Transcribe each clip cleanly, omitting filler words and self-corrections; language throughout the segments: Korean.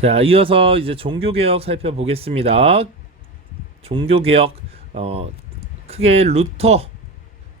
자, 이어서 이제 종교개혁 살펴보겠습니다. 종교개혁, 크게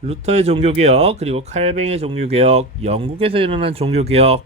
루터의 종교개혁, 그리고 칼뱅의 종교개혁, 영국에서 일어난 종교개혁,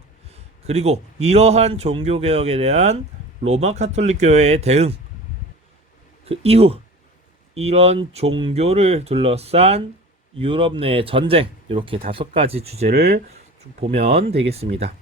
그리고 이러한 종교개혁에 대한 로마 가톨릭 교회의 대응, 그 이후 이런 종교를 둘러싼 유럽 내 전쟁, 이렇게 5가지 주제를 좀 보면 되겠습니다.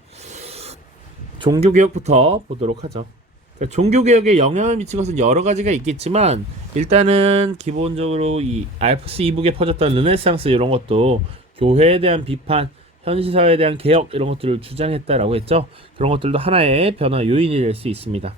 종교개혁부터 보도록 하죠. 그러니까 종교개혁에 영향을 미친 것은 여러 가지가 있겠지만, 일단은 기본적으로 이 알프스 이북에 퍼졌던 르네상스 이런 것도 교회에 대한 비판, 현시사회에 대한 개혁 이런 것들을 주장했다라고 했죠. 그런 것들도 하나의 변화 요인이 될 수 있습니다.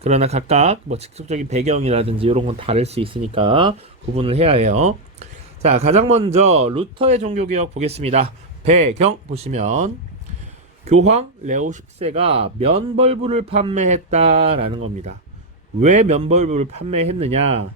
그러나 각각 뭐 직접적인 배경이라든지 이런 건 다를 수 있으니까 구분을 해야 해요. 자, 가장 먼저 루터의 종교개혁 보겠습니다. 배경 보시면 교황 레오 10세가 면벌부를 판매했다라는 겁니다. 왜 면벌부를 판매했느냐?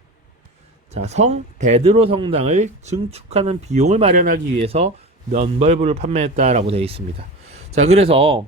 자, 성 베드로 성당을 증축하는 비용을 마련하기 위해서 면벌부를 판매했다라고 되어 있습니다. 자, 그래서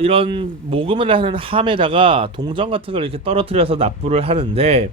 이런 모금을 하는 함에다가 동전 같은 걸 이렇게 떨어뜨려서 납부를 하는데,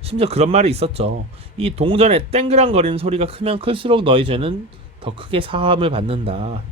심지어 그런 말이 있었죠. 이 동전에 땡그랑거리는 소리가 크면 클수록 너희 죄는 더 크게 사함을 받는다,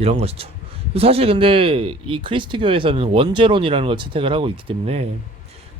이런 것이죠. 사실 근데 이 크리스트교에서는 원죄론이라는 걸 채택을 하고 있기 때문에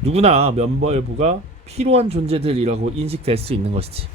누구나 면벌부가 필요한 존재들이라고 인식될 수 있는 것이지.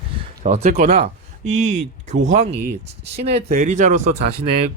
어쨌거나 이 교황이 신의 대리자로서 자신의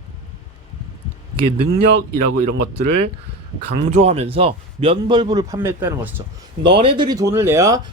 능력이라고 이런 것들을 강조하면서 면벌부를 판매했다는 것이죠. 너네들이 돈을 내야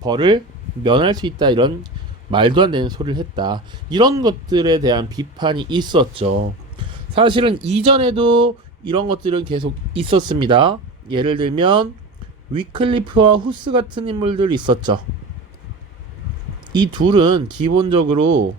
벌을 면할 수 있다, 이런 말도 안 되는 소리를 했다, 이런 것들에 대한 비판이 있었죠. 사실은 이전에도 이런 것들은 계속 있었습니다. 예를 들면 위클리프와 후스 같은 인물들이 있었죠. 이 둘은 기본적으로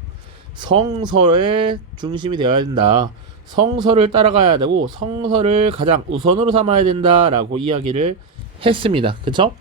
성서의 중심이 되어야 된다, 성서를 따라가야 되고 성서를 가장 우선으로 삼아야 된다라고 이야기를 했습니다. 그쵸?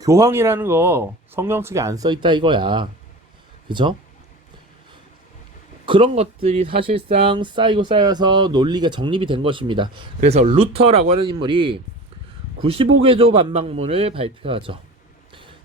교황이라는 거 성경책에 안 써있다 이거야. 그죠? 그런 것들이 사실상 쌓이고 쌓여서 논리가 정립이 된 것입니다. 그래서 루터라고 하는 인물이 95개조 반박문을 발표하죠.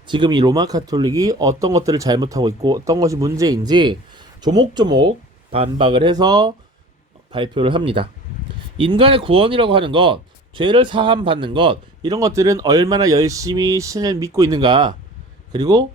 지금 이 로마 가톨릭이 어떤 것들을 잘못하고 있고 어떤 것이 문제인지 조목조목 반박을 해서 발표를 합니다. 인간의 구원이라고 하는 것, 죄를 사함 받는 것, 이런 것들은 얼마나 열심히 신을 믿고 있는가, 그리고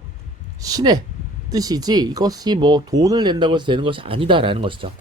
신의 뜻이지 이것이 뭐 돈을 낸다고 해서 되는 것이 아니다라는 것이죠.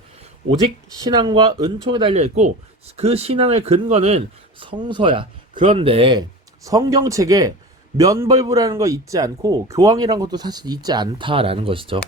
오직 신앙과 은총에 달려있고 그 신앙의 근거는 성서야. 그런데 성경책에 면벌부라는 거 있지 않고 교황이라는 것도 사실 있지 않다라는 것이죠.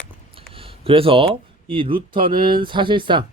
그래서 이 루터는 사실상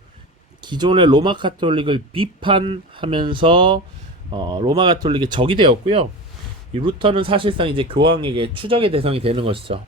기존의 로마 가톨릭을 비판하면서 로마 가톨릭의 적이 되었고요. 이 루터는 사실상 이제 교황에게 추적의 대상이 되는 것이죠.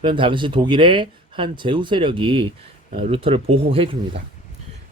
그런 당시 독일의 한 제후 세력이 루터를 보호해 줍니다.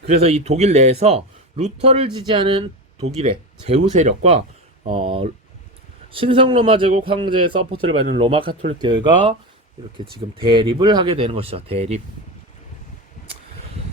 그래서 이 독일 내에서 루터를 지지하는 독일의 제후 세력과 신성 로마 제국 황제의 서포트를 받는 로마 가톨릭 교회가 이렇게 지금 대립을 하게 되는 것이죠. 대립.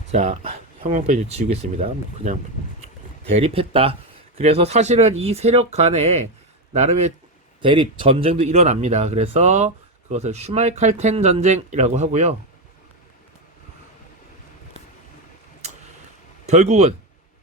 자, 형광펜 좀 지우겠습니다. 그냥 대립했다. 그래서 사실은 이 세력 간에 나름의 대립 전쟁도 일어납니다. 그래서 그것을 슈말칼텐 전쟁이라고 하고요. 결국은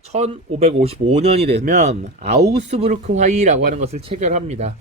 1555년이 되면 아우그스부르크 화의라고 하는 것을 체결합니다.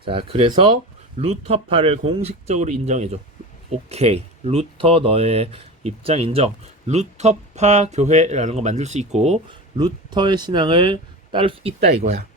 자, 그래서 루터파를 공식적으로 인정해줘. 오케이, 루터 너의 입장 인정. 루터파 교회라는 거 만들 수 있고 루터의 신앙을 따를 수 있다 이거야.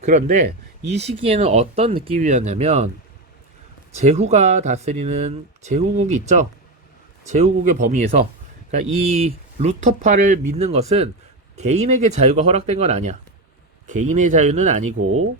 그런데 이 시기에는 어떤 느낌이었냐면, 제후가 다스리는 제후국이 있죠. 제후국의 범위에서, 그러니까 이 루터파를 믿는 것은 개인에게 자유가 허락된 건 아니야. 개인의 자유는 아니고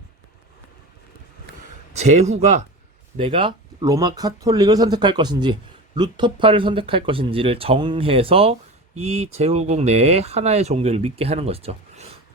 제후가 내가 로마 카톨릭을 선택할 것인지 루터파를 선택할 것인지를 정해서 이 제후국 내에 하나의 종교를 믿게 하는 것이죠.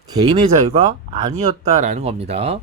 개인의 자유가 아니었다라는 겁니다.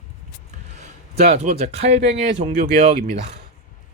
자, 두 번째, 칼뱅의 종교개혁입니다.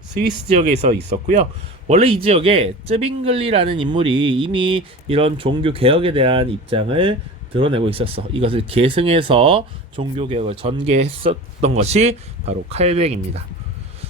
스위스 지역에서 있었고요. 원래 이 지역에 쯔빙글리라는 인물이 이미 이런 종교개혁에 대한 입장을 드러내고 있었어. 이것을 계승해서 종교개혁을 전개했었던 것이 바로 칼뱅입니다.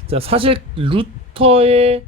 자, 사실 루터의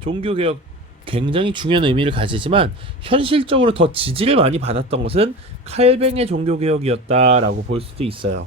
종교개혁 굉장히 중요한 의미를 가지지만 현실적으로 더 지지를 많이 받았던 것은 칼뱅의 종교개혁이었다라고 볼 수도 있어요.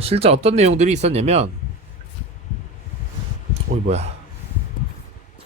실제 어떤 내용들이 있었냐면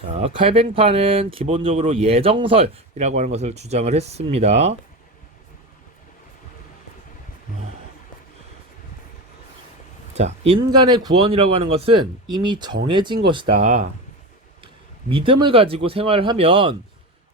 자, 칼뱅파는 기본적으로 예정설이라고 하는 것을 주장을 했습니다. 자, 인간의 구원이라고 하는 것은 이미 정해진 것이다. 믿음을 가지고 생활을 하면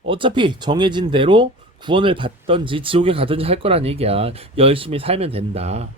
어차피 정해진 대로 구원을 받던지 지옥에 가든지 할 거란 얘기야. 열심히 살면 된다.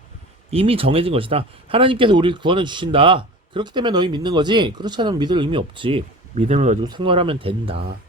이미 정해진 것이다. 하나님께서 우리를 구원해 주신다. 그렇기 때문에 너희 믿는 거지. 그렇지 않으면 믿을 의미 없지. 믿음을 가지고 생활하면 된다.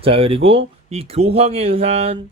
자, 그리고 이 교황에 의한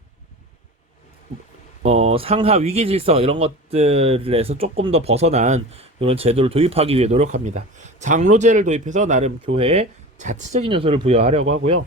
상하 위계 질서 이런 것들에서 조금 더 벗어난 이런 제도를 도입하기 위해 노력합니다. 장로제를 도입해서 나름 교회에 자치적인 요소를 부여하려고 하고요.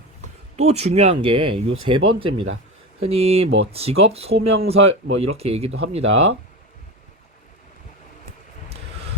또 중요한 게 요 세 번째입니다. 흔히 직업 소명설 이렇게 얘기도 합니다.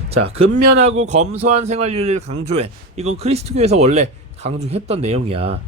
자, 근면하고 검소한 생활윤리를 강조해. 이건 그리스도교에서 원래 강조했던 내용이야.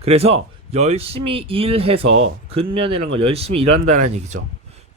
그래서 열심히 일해서, 근면이라는 건 열심히 일한다는 얘기죠.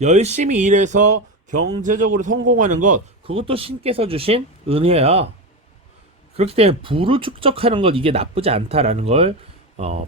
열심히 일해서 경제적으로 성공하는 것, 그것도 신께서 주신 은혜야. 그렇기 때문에 부를 축적하는 것, 이게 나쁘지 않다라는 걸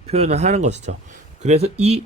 표현을 하는 것이죠. 그래서 이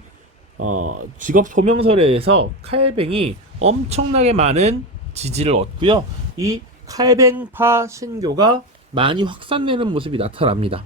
직업 소명설에 의해서 칼뱅이 엄청나게 많은 지지를 얻고요. 이 칼뱅파 신교가 많이 확산되는 모습이 나타납니다.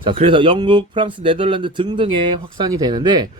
자, 그래서 영국, 프랑스, 네덜란드 등등에 확산이 되는데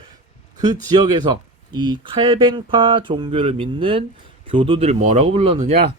그 지역에서 이 칼뱅파 종교를 믿는 교도들을 뭐라고 불렀느냐?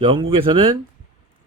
영국에서는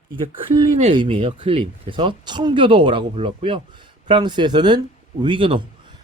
이게 클린의 의미예요. 클린. 그래서 청교도라고 불렀고요. 프랑스에서는 위그노,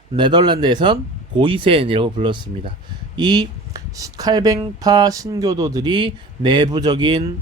네덜란드에선 고이센이라고 불렀습니다. 이 칼뱅파 신교도들이 내부적인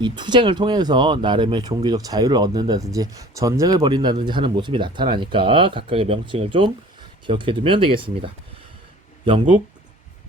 이 투쟁을 통해서 나름의 종교적 자유를 얻는다든지 전쟁을 벌인다든지 하는 모습이 나타나니까 각각의 명칭을 좀 기억해두면 되겠습니다. 영국,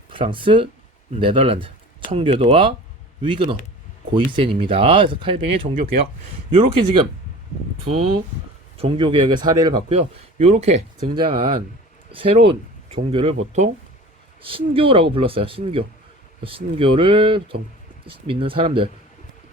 프랑스, 네덜란드, 청교도와 위그노, 고이센입니다. 그래서 칼뱅의 종교개혁. 요렇게 지금 두 종교개혁의 사례를 봤고요. 요렇게 등장한 새로운 종교를 보통 신교라고 불렀어요. 신교를 믿는 사람들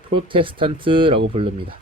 프로테스탄트라고 부릅니다.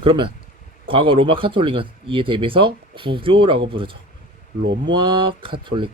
그러면 과거 로마 카톨릭은 이에 대비해서 구교라고 부르죠. 로마 카톨릭.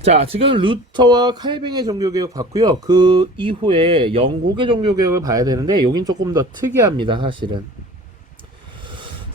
자, 지금 루터와 칼뱅의 종교개혁 봤고요. 그 이후에 영국의 종교개혁을 봐야 되는데 여긴 조금 더 특이합니다. 사실은.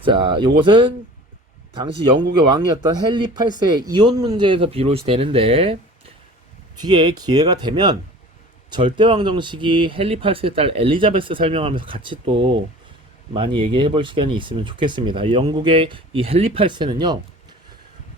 자, 요것은 당시 영국의 왕이었던 헨리 8세의 이혼 문제에서 비롯이 되는데 뒤에 기회가 되면 절대왕정 시기 헨리 8세의 딸 엘리자베스 설명하면서 같이 또 많이 얘기해 볼 시간이 있으면 좋겠습니다. 영국의 이 헨리 8세는요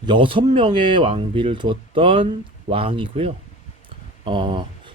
6명의 왕비를 두었던 왕이고요.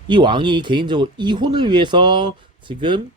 이 왕이 개인적으로 이혼을 위해서 지금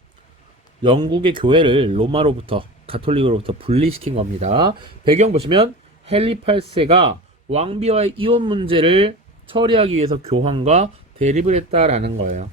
영국의 교회를 로마로부터 가톨릭으로부터 분리시킨 겁니다. 배경 보시면 헨리 8세가 왕비와의 이혼 문제를 처리하기 위해서 교황과 대립을 했다라는 거예요.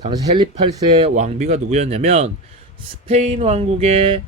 당시 헨리 8세 왕비가 누구였냐면 스페인 왕국의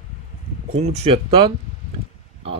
공주였던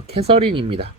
캐서린입니다.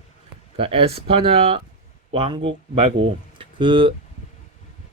그러니까 에스파냐 왕국 말고 그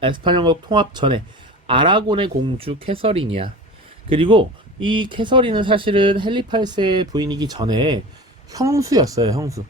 에스파냐 왕국 통합 전에 아라곤의 공주 캐서린이야. 그리고 이 캐서린은 사실은 헨리 8세의 부인이기 전에 형수였어요. 형수.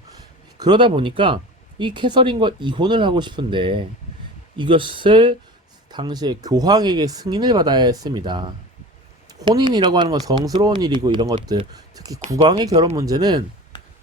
그러다 보니까 이 캐서린과 이혼을 하고 싶은데 이것을 당시에 교황에게 승인을 받아야 했습니다. 혼인이라고 하는 건 성스러운 일이고 이런 것들, 특히 국왕의 결혼 문제는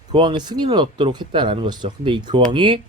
교황의 승인을 얻도록 했다라는 것이죠. 근데 이 교황이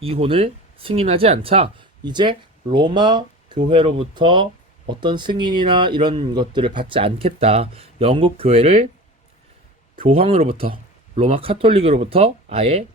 이혼을 승인하지 않자 이제 로마 교회로부터 어떤 승인이나 이런 것들을 받지 않겠다. 영국 교회를 교황으로부터 로마 카톨릭으로부터 아예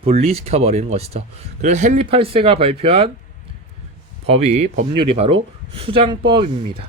분리시켜버리는 것이죠. 그래서 헨리 8세가 발표한 법률이 바로 수장법입니다.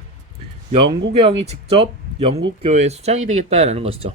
영국의 왕이 직접 영국 교회의 수장이 되겠다라는 것이죠.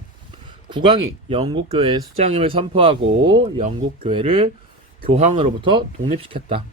국왕이 영국 교회의 수장임을 선포하고 영국 교회를 교황으로부터 독립시켰다.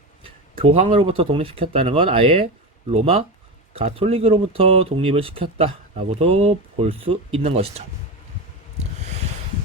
교황으로부터 독립시켰다는 건 아예 로마 가톨릭으로부터 독립을 시켰다라고도 볼 수 있는 것이죠.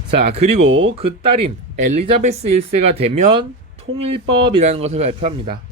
자, 그리고 그 딸인 엘리자베스 1세가 되면 통일법이라는 것을 발표합니다.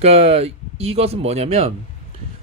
그러니까 이것은 뭐냐면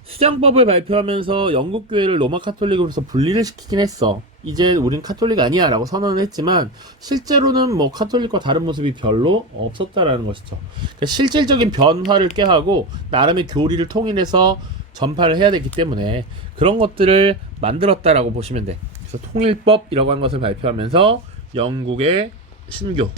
수장법을 발표하면서 영국 교회를 로마 카톨릭으로서 분리를 시키긴 했어. 이제 우린 카톨릭 아니야 라고 선언을 했지만 실제로는 뭐 카톨릭과 다른 모습이 별로 없었다라는 것이죠. 그러니까 실질적인 변화를 꾀하고 나름의 교리를 통일해서 전파를 해야 되기 때문에 그런 것들을 만들었다라고 보시면 돼. 그래서 통일법이라고 하는 것을 발표하면서 영국의 신교,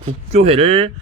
국교회를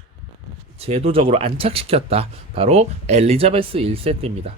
제도적으로 안착시켰다. 바로 엘리자베스 1세 때입니다.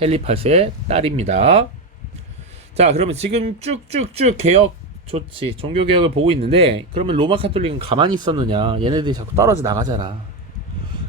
헨리 8세의 딸입니다. 자, 그러면 지금 쭉쭉쭉 개혁 조치, 종교개혁을 보고 있는데 그러면 로마 카톨릭은 가만히 있었느냐. 얘네들이 자꾸 떨어져 나가잖아.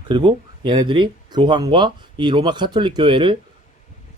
그리고 얘네들이 교황과 이 로마 카톨릭 교회를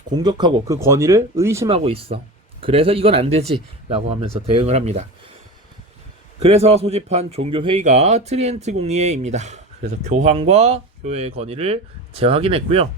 공격하고 그 권위를 의심하고 있어. 그래서 이건 안 되지 라고 하면서 대응을 합니다. 그래서 소집한 종교회의가 트리엔트 공의회입니다. 그래서 교황과 교회의 권위를 재확인했고요.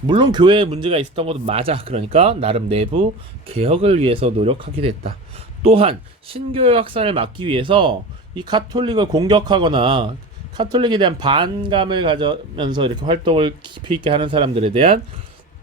물론 교회에 문제가 있었던 것도 맞아. 그러니까 나름 내부 개혁을 위해서 노력하게 됐다. 또한 신교의 확산을 막기 위해서 이 카톨릭을 공격하거나 카톨릭에 대한 반감을 가져면서 이렇게 활동을 깊이 있게 하는 사람들에 대한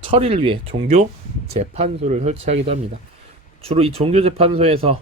처리를 위해 종교 재판소를 설치하기도 합니다. 주로 이 종교 재판소에서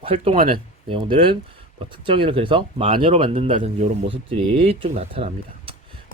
활동하는 내용들은 뭐 특정인을 그래서 마녀로 만든다든지 이런 모습들이 쭉 나타납니다.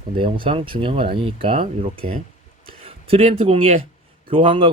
뭐 내용상 중요한 건 아니니까 이렇게 트리엔트 공의회, 교황과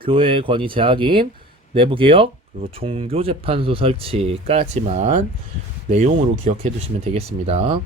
교회의 권위 제약인 내부 개혁, 그리고 종교 재판소 설치까지만 내용으로 기억해 두시면 되겠습니다.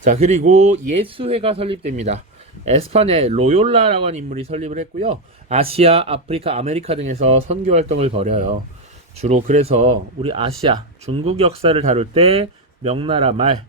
자, 그리고 예수회가 설립됩니다. 에스파냐의 로욜라라고 하는 인물이 설립을 했고요. 아시아, 아프리카, 아메리카 등에서 선교 활동을 벌여요. 주로 그래서 우리 아시아, 중국 역사를 다룰 때 명나라 말,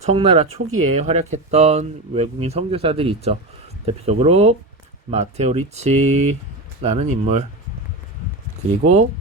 청나라 초기에 활약했던 외국인 선교사들이 있죠. 대표적으로 마테오 리치라는 인물, 그리고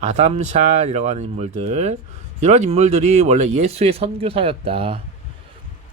아담샬이라고 하는 인물들, 이런 인물들이 원래 예수의 선교사였다.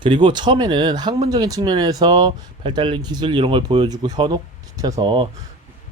그리고 처음에는 학문적인 측면에서 발달된 기술 이런 걸 보여주고 현혹시켜서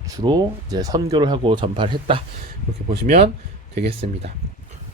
주로 이제 선교를 하고 전파를 했다. 이렇게 보시면 되겠습니다.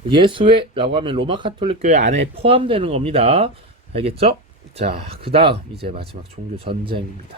예수회라고 하면 로마 카톨릭 교회 안에 포함되는 겁니다. 알겠죠? 자, 그 다음 이제 마지막 종교 전쟁입니다.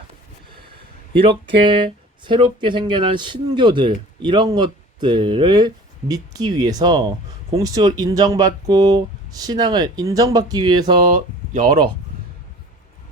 이렇게 새롭게 생겨난 신교들, 이런 것들을 믿기 위해서 공식적으로 인정받고 신앙을 인정받기 위해서 여러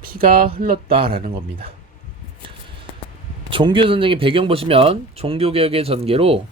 피가 흘렀다라는 겁니다. 종교전쟁의 배경 보시면 종교개혁의 전개로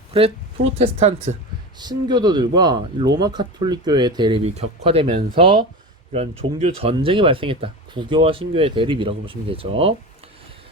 프로테스탄트 신교도들과 로마 카톨릭 교회의 대립이 격화되면서 이런 종교전쟁이 발생했다. 구교와 신교의 대립이라고 보시면 되죠.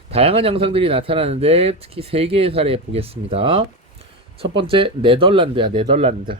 다양한 양상들이 나타나는데 특히 3개의 사례 보겠습니다. 첫 번째 네덜란드야. 네덜란드.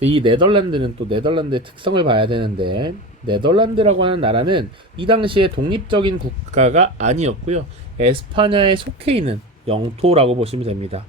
이 네덜란드는 또 네덜란드의 특성을 봐야 되는데 네덜란드라고 하는 나라는 이 당시에 독립적인 국가가 아니었고요. 에스파냐에 속해 있는 영토라고 보시면 됩니다.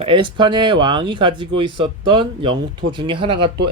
에스파냐의 왕이 가지고 있었던 영토 중에 하나가 또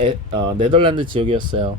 네덜란드 지역이었어요.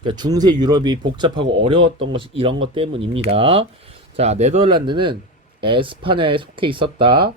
그러니까 중세 유럽이 복잡하고 어려웠던 것이 이런 것 때문입니다. 자, 네덜란드는 에스파냐에 속해 있었다.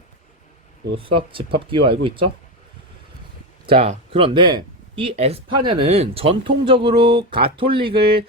수학 집합 기호 알고 있죠? 자, 그런데 이 에스파냐는 전통적으로 가톨릭을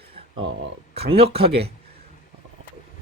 강력하게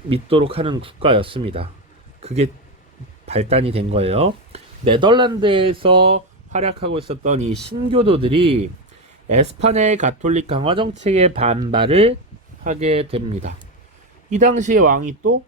믿도록 하는 국가였습니다. 그게 발단이 된 거예요. 네덜란드에서 활약하고 있었던 이 신교도들이 에스파냐의 가톨릭 강화 정책에 반발을 하게 됩니다. 이 당시의 왕이 또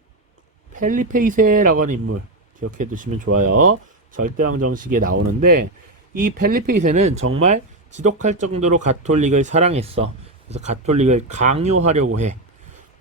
펠리페 2세라고 하는 인물 기억해 두시면 좋아요. 절대왕 정식에 나오는데 이 펠리페 2세는 정말 지독할 정도로 가톨릭을 사랑했어. 그래서 가톨릭을 강요하려고 해.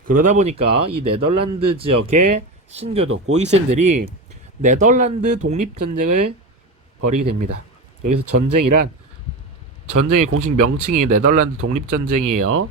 그러다 보니까 이 네덜란드 지역의 신교도 고이센들이 네덜란드 독립전쟁을 벌이게 됩니다. 여기서 전쟁이란 전쟁의 공식 명칭이 네덜란드 독립전쟁이에요.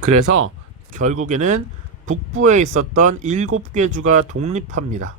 그래서 결국에는 북부에 있었던 7개 주가 독립합니다.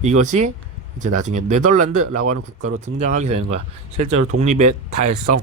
이것이 이제 나중에 네덜란드라고 하는 국가로 등장하게 되는 거야. 실제로 독립의 달성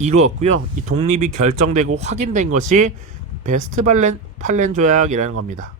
이루었고요. 이 독립이 결정되고 확인된 것이 베스트팔렌 조약이라는 겁니다.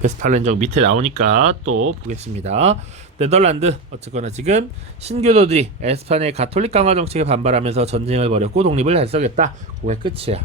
베스트팔렌 조약 밑에 나오니까 또 보겠습니다. 네덜란드 어쨌거나 지금 신교도들이 에스파냐의 가톨릭 강화 정책에 반발하면서 전쟁을 벌였고 독립을 달성했다. 그게 끝이야.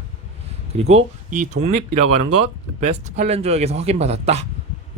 그리고 이 독립이라고 하는 것 베스트팔렌 조약에서 확인받았다.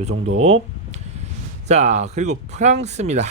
요 정도. 자, 그리고 프랑스입니다.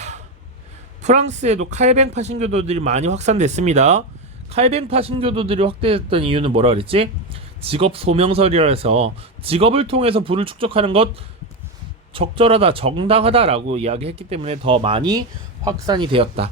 프랑스에도 칼뱅파 신교도들이 많이 확산됐습니다. 칼뱅파 신교도들이 확대됐던 이유는 뭐라 그랬지? 직업 소명설이라 해서 직업을 통해서 부를 축적하는 것 적절하다, 정당하다라고 이야기했기 때문에 더 많이 확산이 되었다.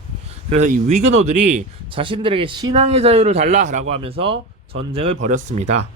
그래서 이 위그노들이 자신들에게 신앙의 자유를 달라라고 하면서 전쟁을 벌였습니다.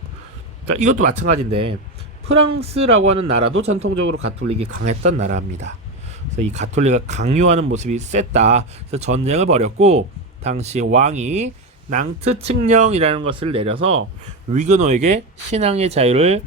그러니까 이것도 마찬가지인데 프랑스라고 하는 나라도 전통적으로 가톨릭이 강했던 나라입니다. 그래서 이 가톨릭을 강요하는 모습이 셌다. 그래서 전쟁을 벌였고 당시 왕이 낭트 칙령이라는 것을 내려서 위그노에게 신앙의 자유를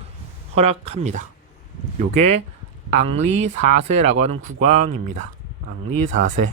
허락합니다. 요게 앙리 4세라고 하는 국왕입니다. 앙리 4세.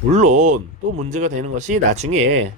물론 또 문제가 되는 것이 나중에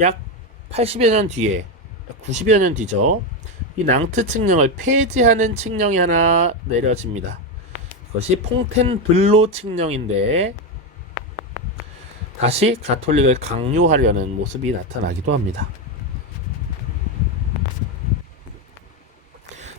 약 80여 년 뒤에 90여 년 뒤죠. 이 낭트 칙령을 폐지하는 칙령이 하나 내려집니다. 그것이 퐁텐블로 칙령인데 다시 가톨릭을 강요하려는 모습이 나타나기도 합니다.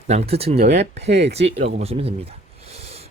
낭트 칙령의 폐지라고 보시면 됩니다.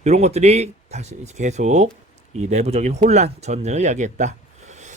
이런 것들이 다시 계속 이 내부적인 혼란, 전쟁을 야기했다.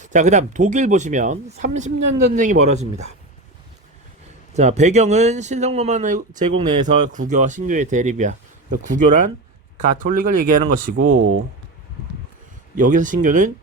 자, 그 다음 독일 보시면 30년 전쟁이 벌어집니다. 자, 배경은 신성로마 제국 내에서 구교와 신교의 대립이야. 구교란 가톨릭을 얘기하는 것이고 여기서 신교는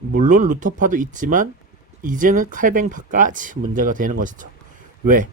물론 루터파도 있지만 이제는 칼뱅파까지 문제가 되는 것이죠. 왜?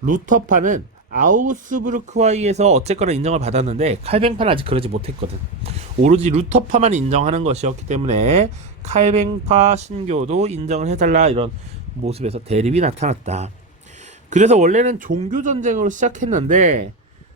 루터파는 아우스부르크와이에서 어쨌거나 인정을 받았는데 칼뱅파는 아직 그러지 못했거든. 오로지 루터파만 인정하는 것이었기 때문에 칼뱅파 신교도 인정을 해달라 이런 모습에서 대립이 나타났다. 그래서 원래는 종교전쟁으로 시작했는데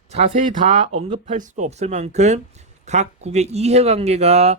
자세히 다 언급할 수도 없을 만큼 각국의 이해관계가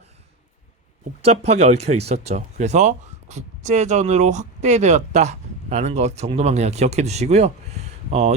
복잡하게 얽혀 있었죠. 그래서 국제전으로 확대되었다라는 것 정도만 그냥 기억해 두시고요.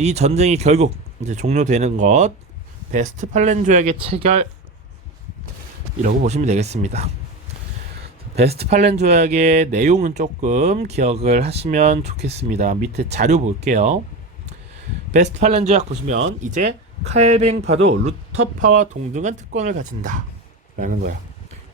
이 전쟁이 결국 이제 종료되는 것 베스트팔렌 조약의 체결이라고 보시면 되겠습니다. 베스트팔렌 조약의 내용은 조금 기억을 하시면 좋겠습니다. 밑에 자료 볼게요. 베스트팔렌 조약 보시면 이제 칼뱅파도 루터파와 동등한 특권을 가진다 라는 거야.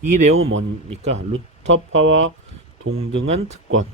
이 내용은 뭡니까? 루터파와 동등한 특권.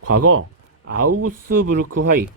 과거 아우구스부르크화이에서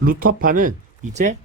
루터파는 이제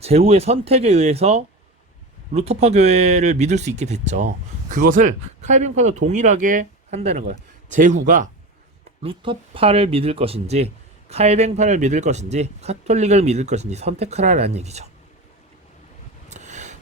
제후의 선택에 의해서 루터파 교회를 믿을 수 있게 됐죠. 그것을 칼뱅파도 동일하게 한다는 거야. 제후가 루터파를 믿을 것인지 칼뱅파를 믿을 것인지 카톨릭을 믿을 것인지 선택하라라는 얘기죠.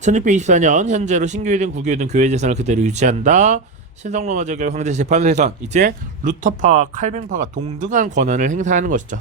1624년 현재로 신교회든 구교회든 교회 재산을 그대로 유지한다. 신성로마 제국의 황제 재판소에선 이제 루터파와 칼뱅파가 동등한 권한을 행사하는 것이죠.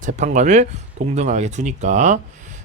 재판관을 동등하게 두니까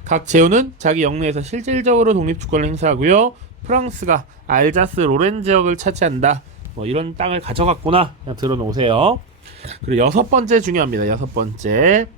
각 제후는 자기 영내에서 실질적으로 독립주권을 행사하고요. 프랑스가 알자스 로렌 지역을 차지한다. 뭐 이런 땅을 가져갔구나. 그냥 들어놓으세요. 그리고 6번째 중요합니다. 6번째.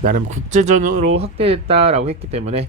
나름 국제전으로 확대됐다라고 했기 때문에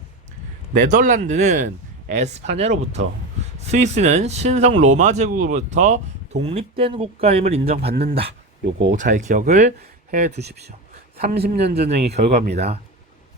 네덜란드는 에스파냐로부터 스위스는 신성 로마 제국으로부터 독립된 국가임을 인정받는다. 요거 잘 기억을 해 두십시오. 30년 전쟁의 결과입니다.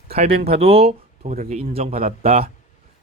칼뱅파도 동일하게 인정받았다.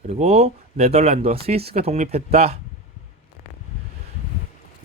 그리고 네덜란드와 스위스가 독립했다.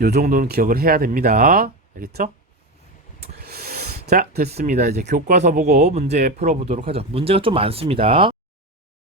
요 정도는 기억을 해야 됩니다. 알겠죠? 자, 됐습니다. 이제 교과서 보고 문제 풀어보도록 하죠. 문제가 좀 많습니다.